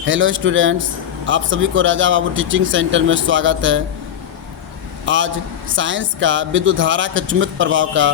Hello students, आप सभी को राजा बाबू टीचिंग सेंटर में स्वागत है। आज साइंस का विद्युत धारा के चुंबक प्रभाव का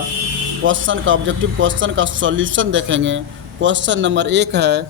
क्वेश्चन का ऑब्जेक्टिव क्वेश्चन का सॉल्यूशन देखेंगे। क्वेश्चन नंबर 1 है,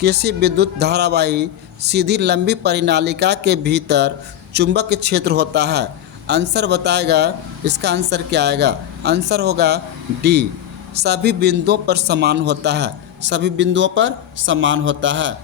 किसी विद्युत धारावाही सीधी लंबी परिनालिका के भीतर चुंबक क्षेत्र होता है। आंसर बताएगा, इसका आंसर क्या आएगा? आंसर होगा डी, सभी बिंदुओं पर समान होता है। सभी बिंदुओं पर समान होता है।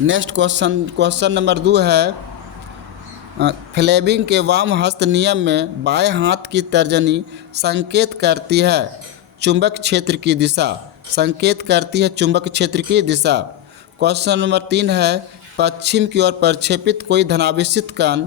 नेक्स्ट क्वेश्चन नंबर 2 है, फ्लेमिंग के वाम हस्त नियम में बाएं हाथ की तर्जनी संकेत करती है चुंबक क्षेत्र की दिशा। संकेत करती है चुंबक क्षेत्र की दिशा। क्वेश्चन नंबर 3 है, पश्चिम की ओर प्रक्षेपित कोई धनावेशित कण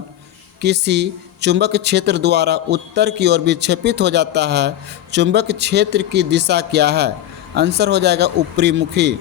किसी चुंबक क्षेत्र द्वारा उत्तर की ओर विक्षेपित हो जाता है। चुंबक क्षेत्र की दिशा क्या है? आंसर हो जाएगा ऊपरी मुखी।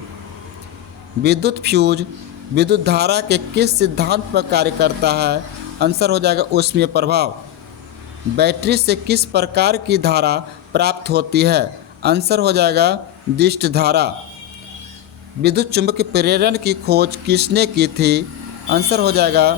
विद्युत फ्यूज विद्युत धारा के किस सिद्धांत पर कार्य करता है? आंसर हो जाएगा ऊष्मीय प्रभाव। बैटरी से किस प्रकार की धारा प्राप्त होती है? आंसर हो जाएगा दिष्ट धारा। विद्युत चुंबकीय प्रेरण की खोज किसने की थी? आंसर हो जाएगा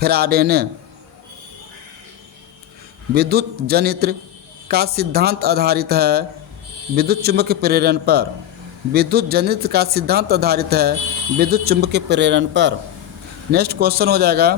फैराडे ने। विद्युत जनित्र का सिद्धांत आधारित है विद्युत चुंबकीय प्रेरण पर। विद्युत जनित्र का सिद्धांत आधारित है विद्युत चुंबकीय प्रेरण पर। नेक्स्ट क्वेश्चन हो जाएगा,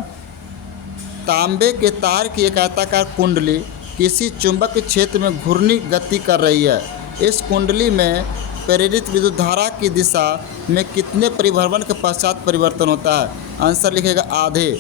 तांबे के तार की एक आयताकार कुंडली किसी चुंबक क्षेत्र में घूर्णी गति कर रही है। इस कुंडली में प्रेरित विद्युत धारा की दिशा में कितने परिभ्रमण के पश्चात परिवर्तन होता है? आंसर लिखेगा आधे।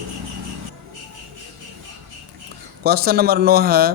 क्वेश्चन नंबर 9 है,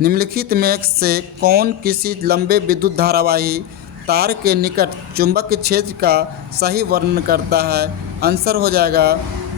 निम्नलिखित में से कौन किसी लंबे विद्युत धारावाही तार के निकट चुंबक क्षेत्र का सही वर्णन करता है? आंसर हो जाएगा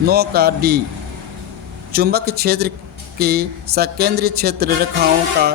9 का डी, चुंबक क्षेत्र की सकेंद्रीय क्षेत्र रेखाओं का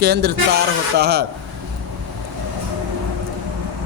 केंद्र तार होता है।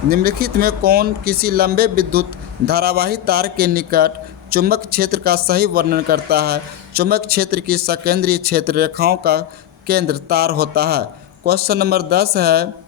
निम्नलिखित में कौन किसी लंबे विद्युत धारावाही तार के निकट चुंबक क्षेत्र का सही वर्णन करता है? चुंबक क्षेत्र की सकेंद्रीय क्षेत्र रेखाओं का केंद्र तार होता है। क्वेश्चन नंबर 10 है,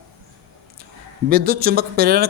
विद्युत चुंबक प्रेरण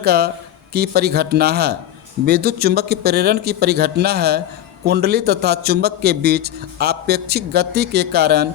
की परिघटना है। विद्युत चुंबक की प्रेरण की परिघटना है कुंडली तथा चुंबक के बीच आपेक्षिक गति के कारण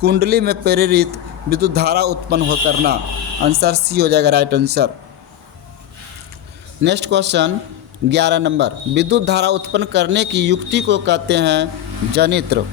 कुंडली में प्रेरित विद्युत धारा उत्पन्न हो करना। आंसर सी हो जाएगा right answer. Next question 11 number, विद्युत धारा उत्पन्न करने की युक्ति को कहते हैं जनित्र।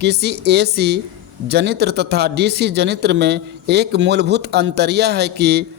किसी एसी जनित्र तथा डीसी जनित्र में एक मूलभूत अंतर यह है कि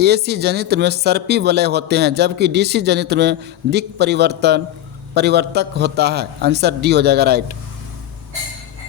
एसी जनित्र में सर्पी वलय होते हैं जबकि डीसी जनित्र में दिक् परिवर्तक होता है। आंसर डी हो जाएगा राइट।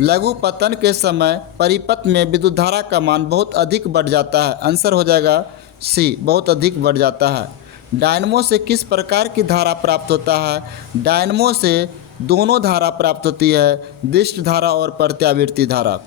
लघु पतन के समय परिपथ में विद्युत धारा का मान बहुत अधिक बढ़ जाता है। आंसर हो जाएगा सी, बहुत अधिक बढ़ जाता है। डायनमो से किस प्रकार की धारा प्राप्त होता है? डायनमो से दोनों धारा प्राप्त होती है, दिष्ट धारा और प्रत्यावर्ती धारा।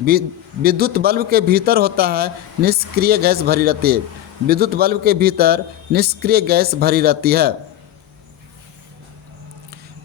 विद्युत बल्ब के भीतर होता है निष्क्रिय गैस भरी रहती है। विद्युत बल्ब के भीतर निष्क्रिय गैस भरी रहती है।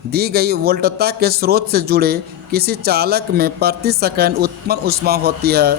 दी गई वोल्टता के स्रोत से जुड़े किसी चालक में प्रति सेकंड उत्पन्न ऊष्मा होती है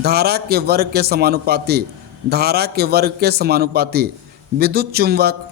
धारा के वर्ग के समानुपाती। धारा के वर्ग के समानुपाती। विद्युत चुंबक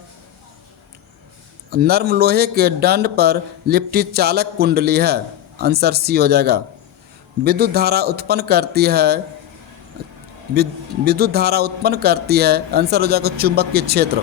नर्म लोहे के दंड पर लिपटित चालक कुंडली है। आंसर सी हो जाएगा। विद्युत धारा उत्पन्न करती है। आंसर हो जाएगा चुंबकीय क्षेत्र।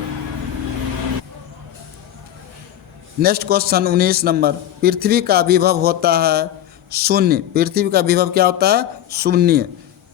नेक्स्ट क्वेश्चन 19 नंबर, पृथ्वी का विभव होता है शून्य। पृथ्वी का विभव क्या होता है? शून्य।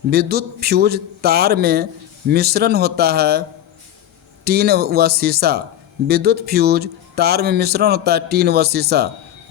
विद्युत फ्यूज तार में मिश्रण होता है टीन व सीसा। विद्युत फ्यूज तार में मिश्रण होता है टीन व सीसा।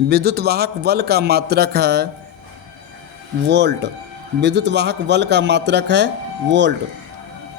विद्युत वाहक बल का मात्रक है वोल्ट। विद्युत वाहक बल का मात्रक है वोल्ट।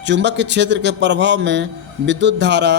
चुंबकीय क्षेत्र के प्रभाव में विद्युत धारा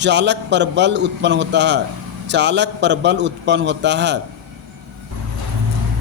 चालक पर बल उत्पन्न होता है। चालक पर बल उत्पन्न होता है।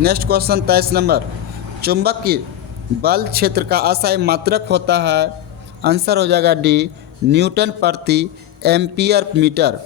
नेक्स्ट क्वेश्चन 23 नंबर, चुंबकीय बल क्षेत्र का असाई मात्रक होता है। आंसर हो जाएगा डी, न्यूटन प्रति एम्पियर मीटर।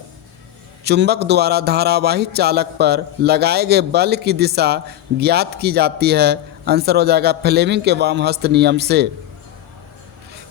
चुंबक द्वारा धारावाही चालक पर लगाए गए बल की दिशा ज्ञात की जाती है। आंसर हो जाएगा फ्लेमिंग के वाम हस्त नियम से।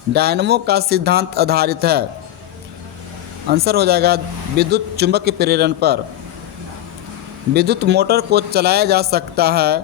डायनमो का सिद्धांत आधारित है? आंसर हो जाएगा विद्युत चुंबकीय प्रेरण पर। विद्युत मोटर को चलाया जा सकता है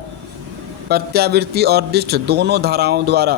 प्रत्यावर्ती और डिस्ट दोनों धाराओं द्वारा।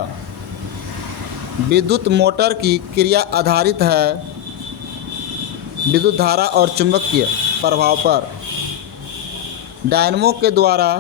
विद्युत मोटर की क्रिया आधारित है विद्युत धारा और चुंबकीय प्रभाव पर। डायनमो के द्वारा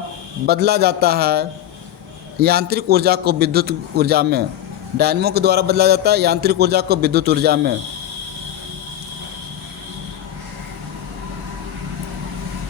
बदला जाता है यांत्रिक ऊर्जा को विद्युत ऊर्जा में। डायनमो के द्वारा बदला जाता है यांत्रिक ऊर्जा को विद्युत ऊर्जा में।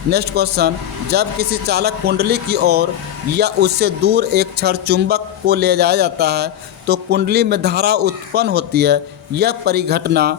नेक्स्ट क्वेश्चन, जब किसी चालक कुंडली की ओर या उससे दूर एक क्षण चुंबक को ले जाया जाता है तो कुंडली में धारा उत्पन्न होती है। यह परिघटना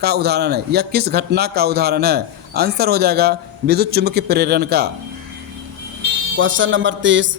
का उदाहरण है। यह किस घटना का उदाहरण है? आंसर हो जाएगा विद्युत चुंबकीय प्रेरण का। क्वेश्चन नंबर 30,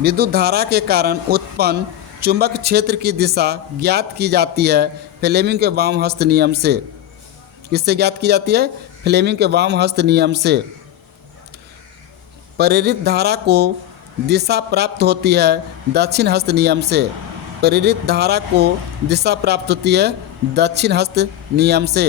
विद्युत धारा के कारण उत्पन्न चुंबक क्षेत्र की दिशा ज्ञात की जाती है फ्लेमिंग के वाम हस्त नियम से। किससे ज्ञात की जाती है? फ्लेमिंग के वाम हस्त नियम से। प्रेरित धारा को दिशा प्राप्त होती है दक्षिण हस्त नियम से। प्रेरित धारा को दिशा प्राप्त होती है दक्षिण हस्त नियम से।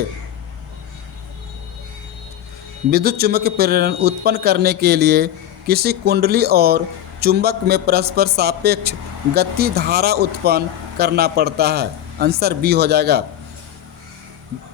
विद्युत चुंबकीय प्रेरण उत्पन्न करने के लिए किसी कुंडली और चुंबक में परस्पर सापेक्ष गति धारा उत्पन्न करना पड़ता है। आंसर बी हो जाएगा।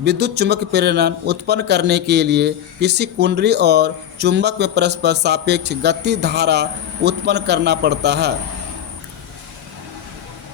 विद्युत चुंबकीय प्रेरण उत्पन्न करने के लिए किसी कुंडली और चुंबक में परस्पर सापेक्ष गति धारा उत्पन्न करना पड़ता है।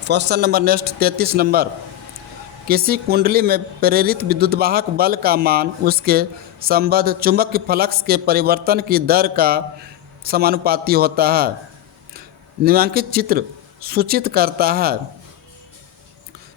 क्वेश्चन नंबर नेक्स्ट 33 नंबर, किसी कुंडली में प्रेरित विद्युतवाहक बल का मान उसके संबद्ध चुंबकीय फ्लक्स के परिवर्तन की दर का समानुपाती होता है। निम्नलिखित चित्र सूचित करता है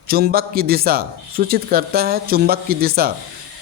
चुंबक की दिशा। सूचित करता है चुंबक की दिशा।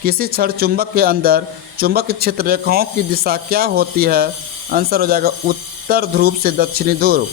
किसी क्षण चुंबक के अंदर चुंबक क्षेत्र रेखाओं की दिशा क्या होती है? आंसर हो जाएगा उत्तर ध्रुव से दक्षिणी ध्रुव।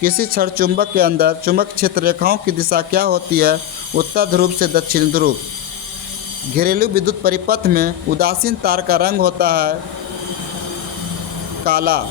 किसी क्षण चुंबक के अंदर चुंबक क्षेत्र रेखाओं की दिशा क्या होती है? उत्तर ध्रुव से दक्षिण ध्रुव। घरेलू विद्युत परिपथ में उदासीन तार का रंग होता है काला।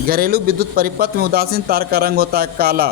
घरेलू विद्युत परिपथ में उदासीन तार का रंग होता है काला।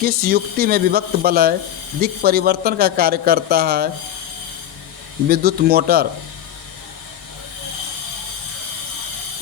किस युक्ति में विभक्त वलय दिक् परिवर्तन का कार्य करता है? विद्युत मोटर।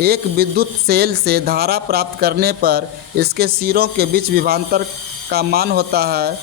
एक विद्युत सेल से धारा प्राप्त करने पर इसके सिरों के बीच विभवांतर का मान होता है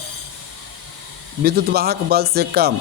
विद्युतवाहक बल से कम।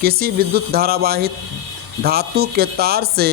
किसी विद्युत धारावाहित धातु के तार से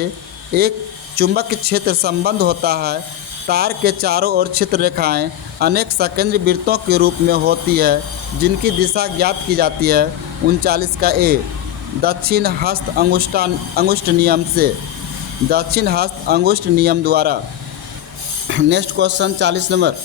एक चुंबकीय क्षेत्र संबंध होता है। तार के चारों ओर क्षेत्र रेखाएं अनेक सकेंद्रीय वृत्तों के रूप में होती है जिनकी दिशा ज्ञात की जाती है 39 का ए दक्षिण हस्त अंगुष्ठ नियम से। दक्षिण हस्त अंगुष्ठ नियम द्वारा। नेक्स्ट क्वेश्चन 40 नंबर,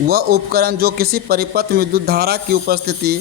वह उपकरण जो किसी परिपथ में विद्युत धारा की उपस्थिति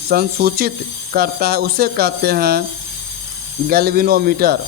संसूचित करता है उसे कहते हैं गैल्वेनोमीटर।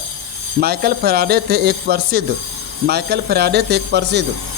माइकल फैराडे थे एक प्रसिद्ध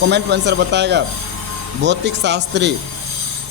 कमेंट में आंसर बताएगा भौतिक शास्त्री।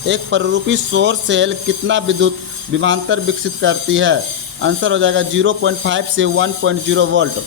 एक पररूपी सौर सेल कितना विद्युत विभवांतर विकसित करती है? आंसर हो जाएगा 0.5 से 1.0 वोल्ट।